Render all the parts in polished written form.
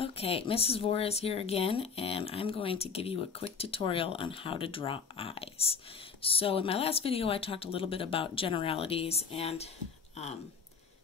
Okay, Mrs. Vora is here again, and I'm going to give you a quick tutorial on how to draw eyes. So in my last video, I talked a little bit about generalities and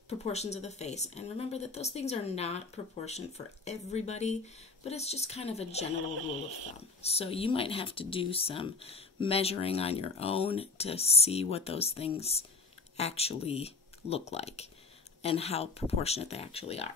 proportions of the face. And remember that those things are not proportioned for everybody, but it's just kind of a general rule of thumb. So you might have to do some measuring on your own to see what those things actually look like and how proportionate they actually are.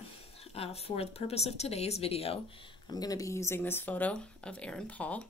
For the purpose of today's video, I'm going to be using this photo of Aaron Paul,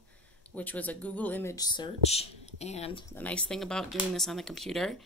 which was a Google image search. And the nice thing about doing this on the computer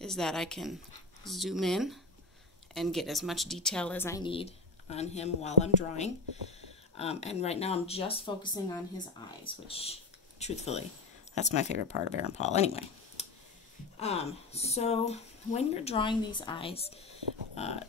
is that I can zoom in and get as much detail as I need on him while I'm drawing. And right now I'm just focusing on his eyes, which, truthfully, that's my favorite part of Aaron Paul anyway. So when you're drawing these eyes,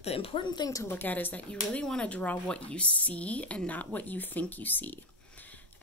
the important thing to look at is that you really want to draw what you see and not what you think you see.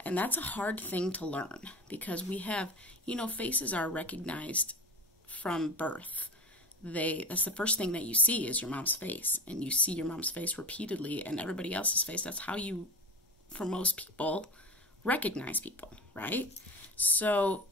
And that's a hard thing to learn because we have, faces are recognized from birth. That's the first thing that you see is your mom's face, and you see your mom's face repeatedly and everybody else's face. That's how you, for most people, recognize people, right? So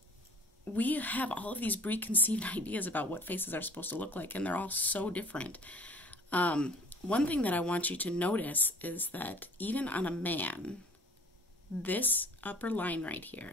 we have all of these preconceived ideas about what faces are supposed to look like, and they're all so different. One thing that I want you to notice is that even on a man, this upper line right here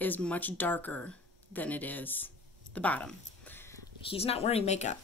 is much darker than it is the bottom. He's not wearing makeup.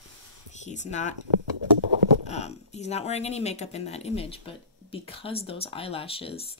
He's not wearing any makeup in that image, but because those eyelashes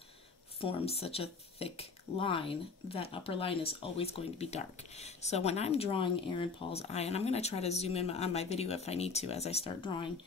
form such a thick line, that upper line is always going to be dark. So when I'm drawing Aaron Paul's eye, and I'm going to try to zoom in on my video if I need to as I start drawing,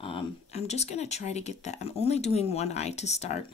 I'm just going to try to get that. I'm only doing one eye to start,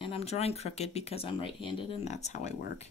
and I'm drawing crooked because I'm right-handed and that's how I work.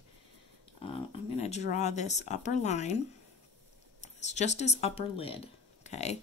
I'm going to draw this upper line. It's just his upper lid, okay?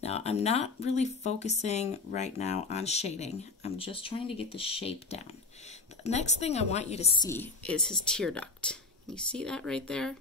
Now, I'm not really focusing right now on shading. I'm just trying to get the shape down. The next thing I want you to see is his tear duct. You see that right there?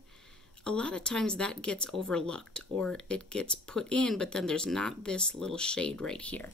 A lot of times that gets overlooked, or it gets put in, but then there's not this little shade right here.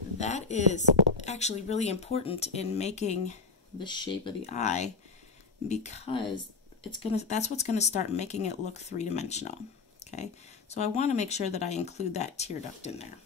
That is actually really important in making the shape of the eye because that's what's gonna start making it look three-dimensional. Okay, so I want to make sure that I include that tear duct in there,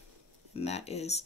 and that is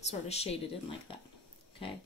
sort of shaded in like that. Okay,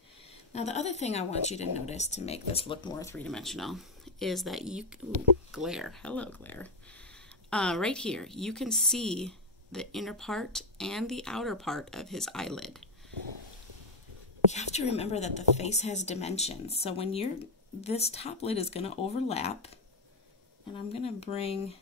now the other thing I want you to notice to make this look more three-dimensional is that glare, hello glare, right here you can see the inner part and the outer part of his eyelid. You have to remember that the face has dimensions, so when this top lid is going to overlap, and I'm going to bring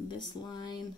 this line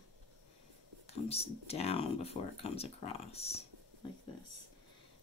comes down before it comes across like this,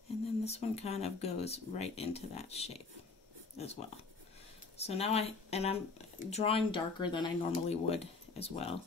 and then this one kind of goes right into that shape as well. So now I'm drawing darker than I normally would as well,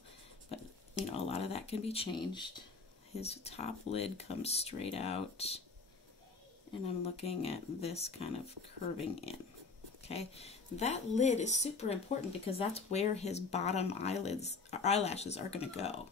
but a lot of that can be changed. His top lid comes straight out, and I'm looking at this kind of curving in. Okay, that lid is super important because that's where his bottom eyelashes are going to go.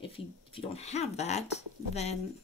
If you don't have that, then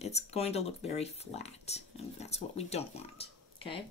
it's going to look very flat, and that's what we don't want. Okay,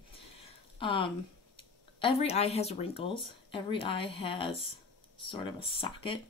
every eye has wrinkles. Every eye has sort of a socket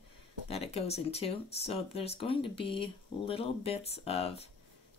that it goes into, so there's going to be little bits of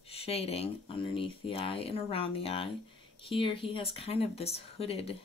shading underneath the eye and around the eye. Here he has kind of this hooded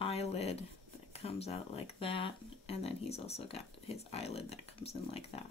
eyelid that comes out like that, and then he's also got his eyelid that comes in like that.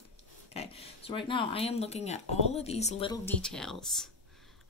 Okay, so right now I am looking at all of these little details.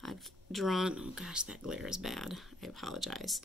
I've drawn, oh gosh, that glare is bad. I apologize.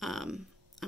I'm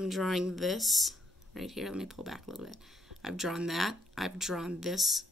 drawing this right here. Let me pull back a little bit. I've drawn that. I've drawn this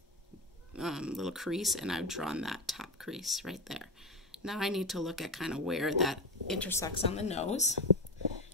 little crease, and I've drawn that top crease right there. Now I need to look at kind of where that intersects on the nose.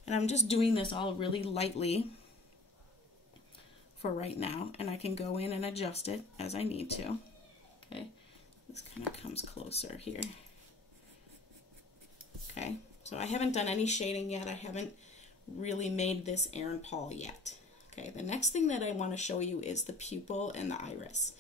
And I'm just doing this all really lightly for right now. And I can go in and adjust it as I need to. Okay, this kind of comes closer here. Okay, so I haven't done any shading yet. I haven't really made this Aaron Paul yet. Okay, the next thing that I want to show you is the pupil and the iris.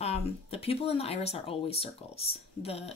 The pupil and the iris are always circles. The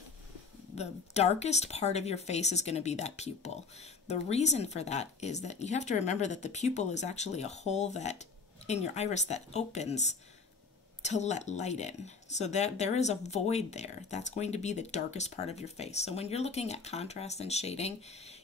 the darkest part of your face is going to be that pupil. The reason for that is that you have to remember that the pupil is actually a hole that in your iris that opens to let light in. So there is a void there. That's going to be the darkest part of your face. So when you're looking at contrast and shading,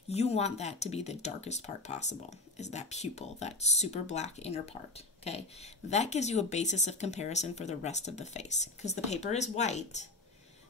you want that to be the darkest part possible, is that pupil, that super black inner part, okay? That gives you a basis of comparison for the rest of the face. Because the paper is white,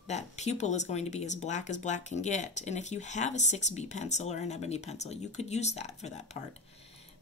that pupil is going to be as black can get. And if you have a 6B pencil or an ebony pencil, you could use that for that part.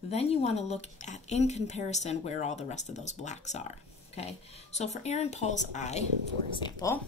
Then you want to look at, in comparison, where all the rest of those blacks are. Okay, so for Aaron Paul's eye, for example,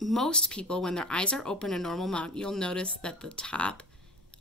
most people, when their eyes are open a normal amount, you'll notice that the top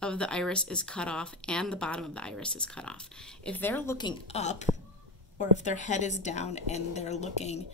of the iris is cut off and the bottom of the iris is cut off. If they're looking up, or if their head is down and they're looking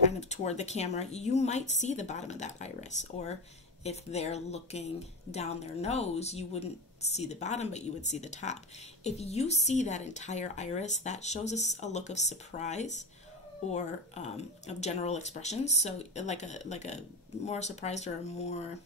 kind of toward the camera, you might see the bottom of that iris. Or if they're looking down their nose, you wouldn't see the bottom, but you would see the top. If you see that entire iris, that shows us a look of surprise or of general expression. So like a more surprised or a more,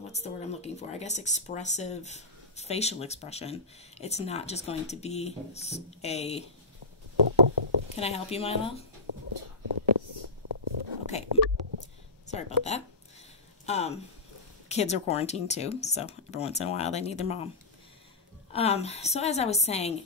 what's the word I'm looking for? I guess expressive facial expression. It's not just going to be a, can I help you, Milo? Okay, sorry about that. Kids are quarantined too, so every once in a while they need their mom. So as I was saying,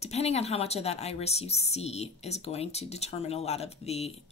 depending on how much of that iris you see is going to determine a lot of the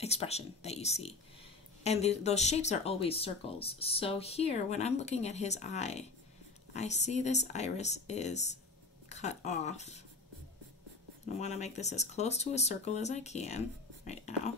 expression that you see. And those shapes are always circles. So here, when I'm looking at his eye, I see this iris is cut off. I want to make this as close to a circle as I can right now.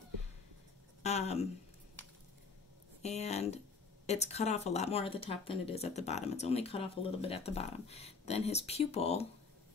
And it's cut off a lot more at the top than it is at the bottom. It's only cut off a little bit at the bottom. Then his pupil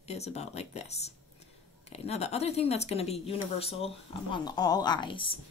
is about like this. Okay, now the other thing that's going to be universal among all eyes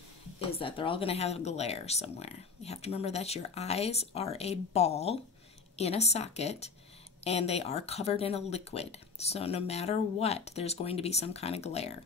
is that they're all going to have a glare somewhere. You have to remember that your eyes are a ball in a socket and they are covered in a liquid. So no matter what, there's going to be some kind of glare.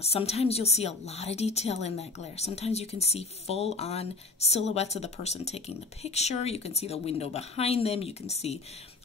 Sometimes you'll see a lot of detail in that glare. Sometimes you can see full-on silhouettes of the person taking the picture. You can see the window behind them. You can see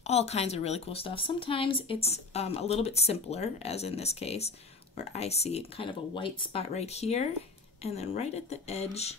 all kinds of really cool stuff. Sometimes it's a little bit simpler, as in this case, where I see kind of a white spot right here, and then right at the edge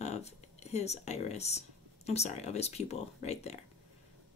of his iris, of his pupil, right there.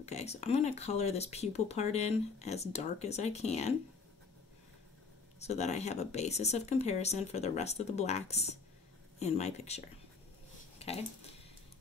Okay, so I'm going to color this pupil part in as dark as I can, so that I have a basis of comparison for the rest of the blacks in my picture. Okay?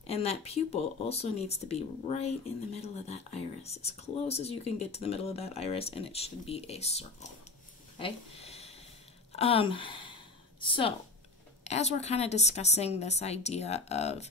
And that pupil also needs to be right in the middle of that iris, as close as you can get to the middle of that iris, and it should be a circle. Okay? So, as we're kind of discussing this idea of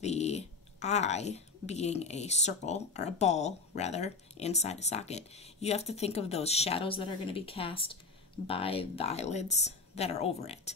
the eye being a circle, or a ball, rather, inside a socket, you have to think of those shadows that are going to be cast by the eyelids that are over it.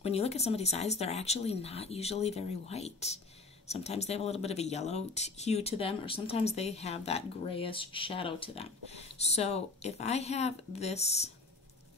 When you look at somebody's eyes, they're actually not usually very white. Sometimes they have a little bit of a yellow hue to them, or sometimes they have that grayish shadow to them. So if I have this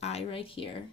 eye right here,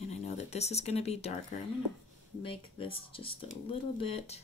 and I know that this is going to be darker, I'm going to make this just a little bit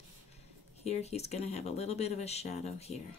here. He's going to have a little bit of a shadow here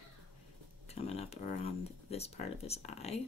coming up around this part of his eye.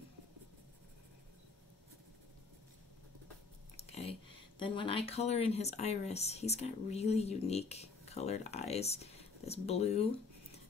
Okay, then when I color in his iris, he's got really unique colored eyes. This blue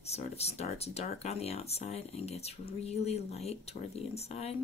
sort of starts dark on the outside and gets really light toward the inside.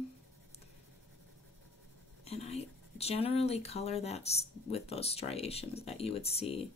And I generally color that with those striations that you would see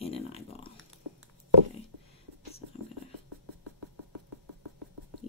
in an eyeball. Okay, so I'm going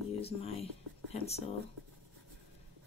to use my pencil,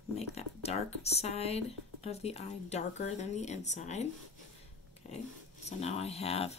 make that dark side of the eye darker than the inside. Okay, so now I have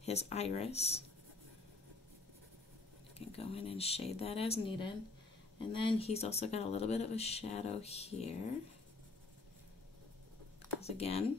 his iris. I can go in and shade that as needed. And then he's also got a little bit of a shadow here. Because again,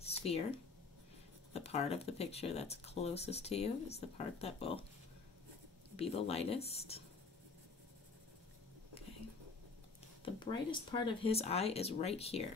sphere, the part of the picture that's closest to you is the part that will be the lightest. The brightest part of his eye is right here.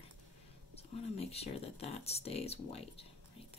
So I want to make sure that that stays white right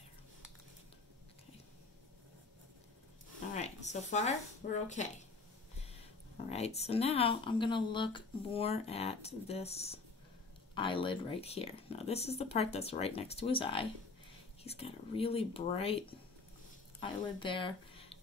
All right, so far we're okay. All right, so now I'm gonna look more at this eyelid right here. Now this is the part that's right next to his eye. He's got a really bright eyelid there,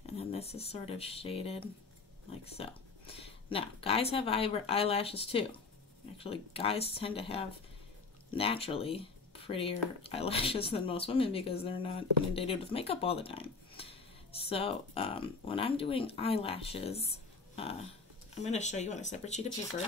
and then this is sort of shaded like so. Now, guys have eyelashes too. Actually, guys tend to have naturally prettier eyelashes than most women because they're not inundated with makeup all the time. So when I'm doing eyelashes, I'm going to show you on a separate sheet of paper.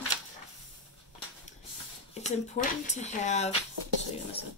It's important to have, I'll show you on this one.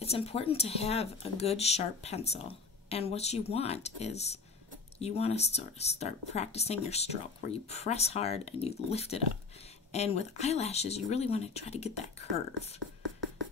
It's important to have a good sharp pencil. And what you want is you want to sort of start practicing your stroke where you press hard and you lift it up. And with eyelashes, you really want to try to get that curve.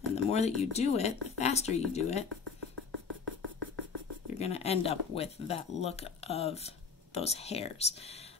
And the more that you do it, the faster you do it, you're going to end up with that look of those hairs.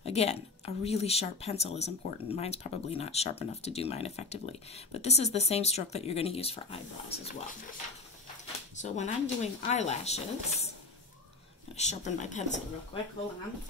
Again, a really sharp pencil is important. Mine's probably not sharp enough to do mine effectively. But this is the same stroke that you're going to use for eyebrows as well. So when I'm doing eyelashes, I'm going to sharpen my pencil real quick. Hold on.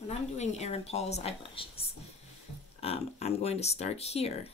When I'm doing Aaron Paul's eyelashes, I'm going to start here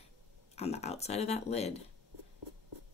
on the outside of that lid,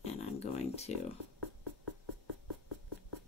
and I'm going to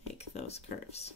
make those curves.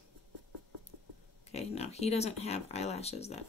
Okay, now he doesn't have eyelashes that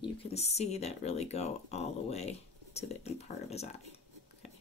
you can see that really go all the way to the end part of his eye. Okay,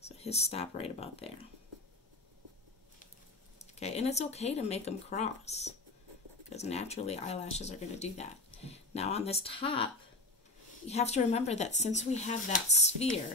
so his stop right about there. Okay, and it's okay to make them cross, because naturally eyelashes are going to do that. Now on this top, you have to remember that since we have that sphere,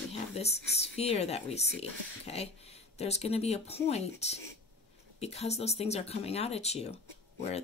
we have this sphere that we see, okay? There's going to be a point, because those things are coming out at you, where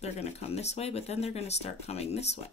they're going to come this way, but then they're going to start coming this way,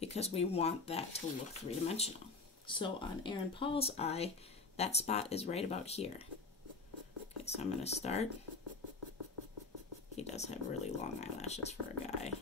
because we want that to look three-dimensional. So on Aaron Paul's eye, that spot is right about here. Okay, so I'm going to start. He does have really long eyelashes for a guy.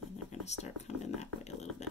And then they're going to start coming that way a little bit.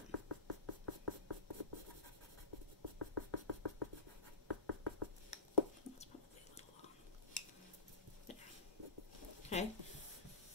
That's probably a little long. There. Okay.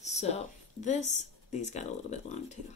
So these got a little bit long too.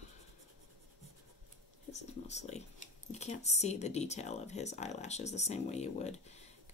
This is mostly, you can't see the detail of his eyelashes the same way you would.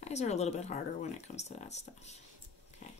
Guys are a little bit harder when it comes to that stuff. Okay,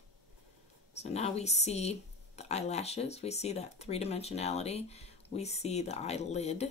so now we see the eyelashes, we see that three-dimensionality, we see the eyelid,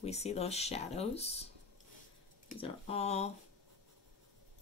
we see those shadows. These are all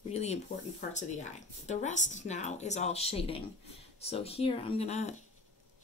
really important parts of the eye. The rest now is all shading. So here I'm going to,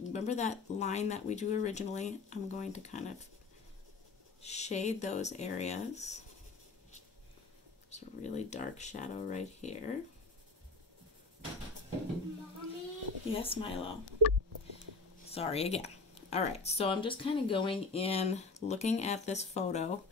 remember that line that we drew originally, I'm going to kind of shade those areas. There's a really dark shadow right here. Mommy? Yes, Milo. Sorry again. All right, so I'm just kind of going in, looking at this photo,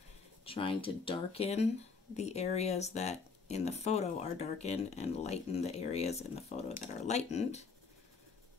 trying to darken the areas that in the photo are darkened and lighten the areas in the photo that are lightened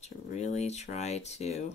to really try to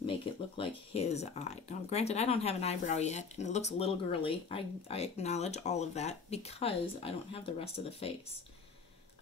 make it look like his eye. Now, granted, I don't have an eyebrow yet, and it looks a little girly. I acknowledge all of that because I don't have the rest of the face.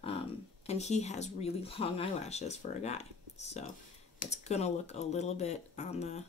And he has really long eyelashes for a guy. So it's going to look a little bit on the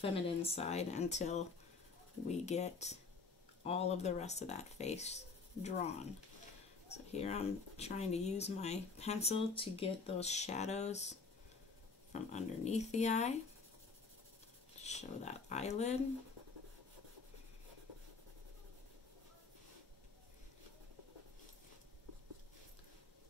feminine side until we get all of the rest of that face drawn. So here I'm trying to use my pencil to get those shadows from underneath the eye. Show that eyelid.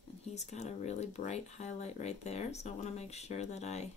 And he's got a really bright highlight right there, so I want to make sure that I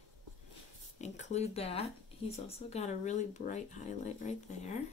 include that. He's also got a really bright highlight right there. And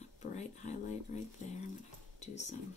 a bright highlight right there. I'm going to do some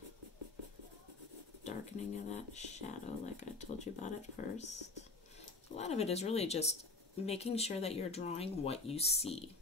darkening of that shadow like I told you about at first. A lot of it is really just making sure that you're drawing what you see.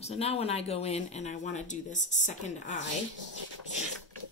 So now when I go in and I want to do this second eye,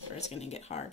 where it's going to get hard,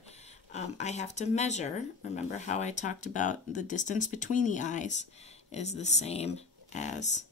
I have to measure. Remember how I talked about the distance between the eyes is the same as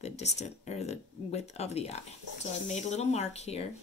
the distance or the width of the eye. So I made a little mark here.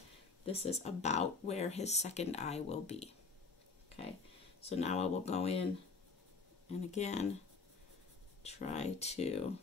This is about where his second eye will be. Okay, so now I will go in and again try to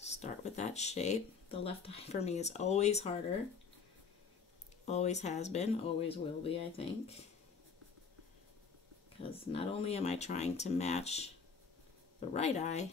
start with that shape. The left eye for me is always harder. Always has been, always will be, I think. Because not only am I trying to match the right eye,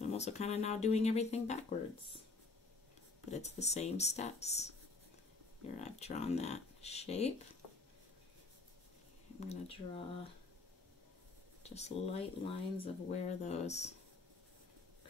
I'm also kind of now doing everything backwards. But it's the same steps. Here I've drawn that shape. I'm going to draw just light lines of where those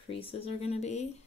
creases are going to be.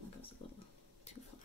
That goes a little too far.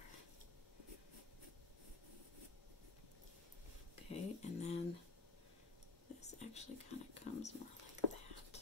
Okay, and then this actually kind of comes more like that.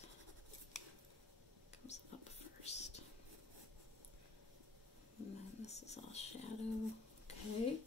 Comes up first. And then this is all shadow. Okay,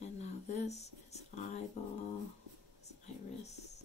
and now this is eyeball, this iris.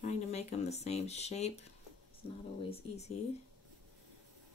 Trying to make them the same shape is not always easy,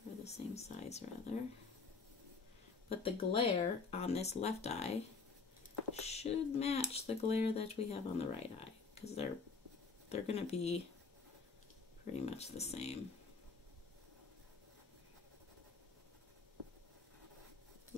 or the same size rather. But the glare on this left eye should match the glare that we have on the right eye, because they're going to be pretty much the same.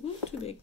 Ooh, too big.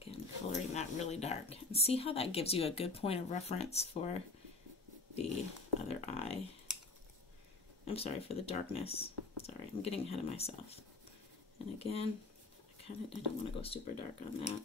Again, coloring that really dark. And see how that gives you a good point of reference for the other eye. I'm sorry, for the darkness. Sorry, I'm getting ahead of myself. And again, I don't want to go super dark on that.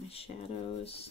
My shadows.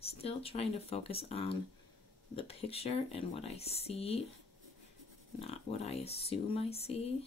Still trying to focus on the picture and what I see, not what I assume I see.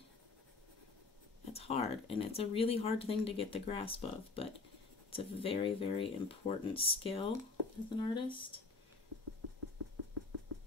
It's hard, and it's a really hard thing to get the grasp of, but it's a very, very important skill as an artist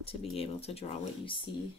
to be able to draw what you see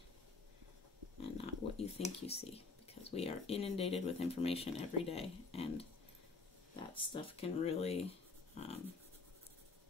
and not what you think you see, because we are inundated with information every day, and that stuff can really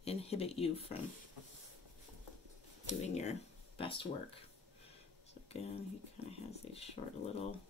inhibit you from doing your best work. So again, he kind of has these short little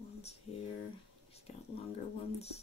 ones here. He's got longer ones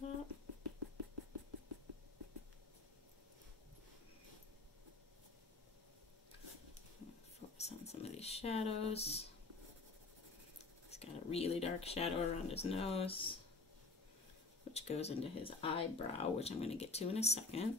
top. Focus on some of these shadows. Got a really dark shadow around his nose, which goes into his eyebrow, which I'm going to get to in a second.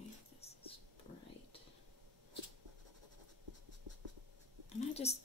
Okay, this is bright.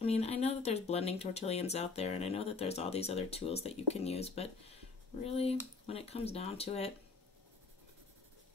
And I know that there's blending tortillions out there, and I know that there's all these other tools that you can use, but really, when it comes down to it,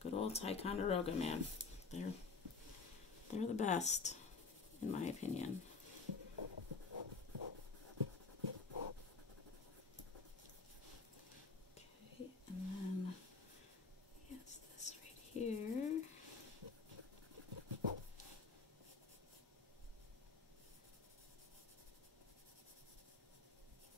good old Ticonderoga, man. They're the best, in my opinion. Here.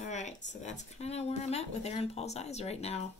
Alright, so that's kind of where I'm at with Aaron Paul's eyes right now.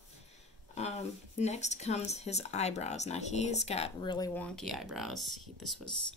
Next comes his eyebrows. Now he's got really wonky eyebrows. This was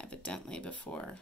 evidently before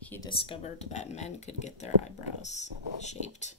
he discovered that men could get their eyebrows shaped.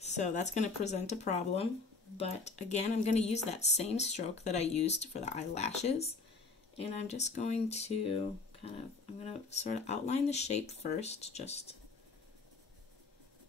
So that's going to present a problem. But again, I'm going to use that same stroke that I used for the eyelashes. And I'm just going to I'm gonna sort of outline the shape first, just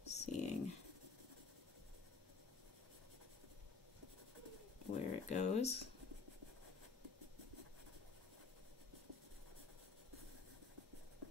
seeing where it goes.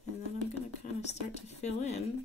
And then I'm going to kind of start to fill in,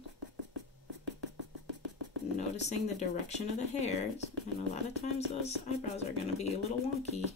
noticing the direction of the hairs. And a lot of times those eyebrows are going to be a little wonky.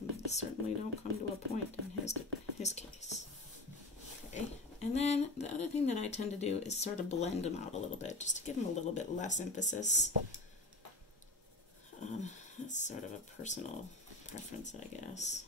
And they certainly don't come to a point in his case. Okay. And then the other thing that I tend to do is sort of blend them out a little bit, just to give them a little bit less emphasis. That's sort of a personal preference, I guess.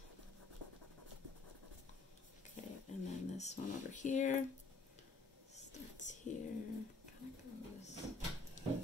Okay, and then this one over here starts here, kind of goes.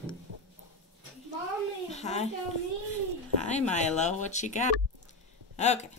Mommy, Hi. look at me. Hi, Milo. What you got? Okay.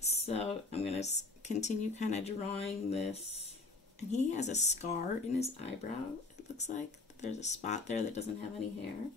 So I'm gonna continue kind of drawing this, and he has a scar in his eyebrow. It looks like there's a spot there that doesn't have any hair.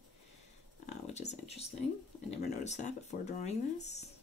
Which is interesting. I never noticed that before drawing this.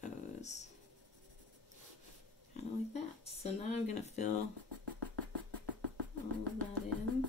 Kind of goes kind of like that. So now I'm going to fill all of that in.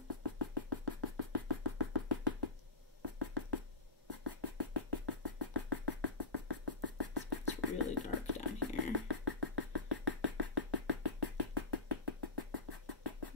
It's really dark down here.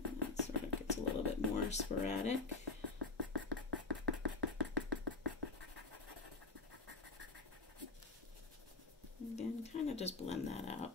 And that sort of gets a little bit more sporadic. Again, kind of just blend that out.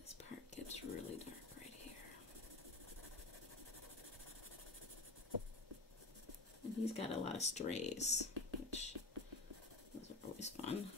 This part gets really dark right here. And he's got a lot of strays, which those are always fun.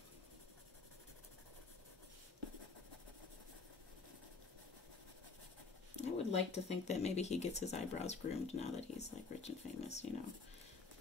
I would like to think that maybe he gets his eyebrows groomed now that he's like rich and famous, you know.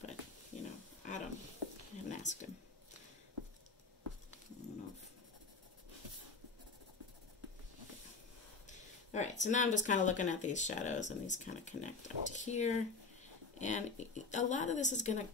But, you know, I haven't asked him. Alright, so now I'm just kind of looking at these shadows, and these kind of connect up to here. And a lot of this is going to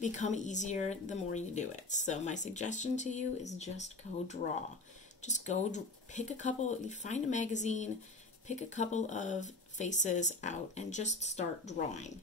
become easier the more you do it. So my suggestion to you is just go draw. Just go pick a couple, you find a magazine, pick a couple of faces out, and just start drawing.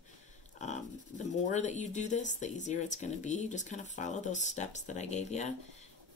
The more that you do this, the easier it's going to be. You just kind of follow those steps that I gave you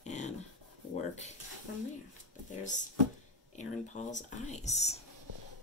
and work from there. But there's Aaron Paul's eyes.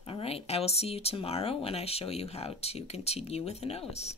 All right, I will see you tomorrow when I show you how to continue with a nose.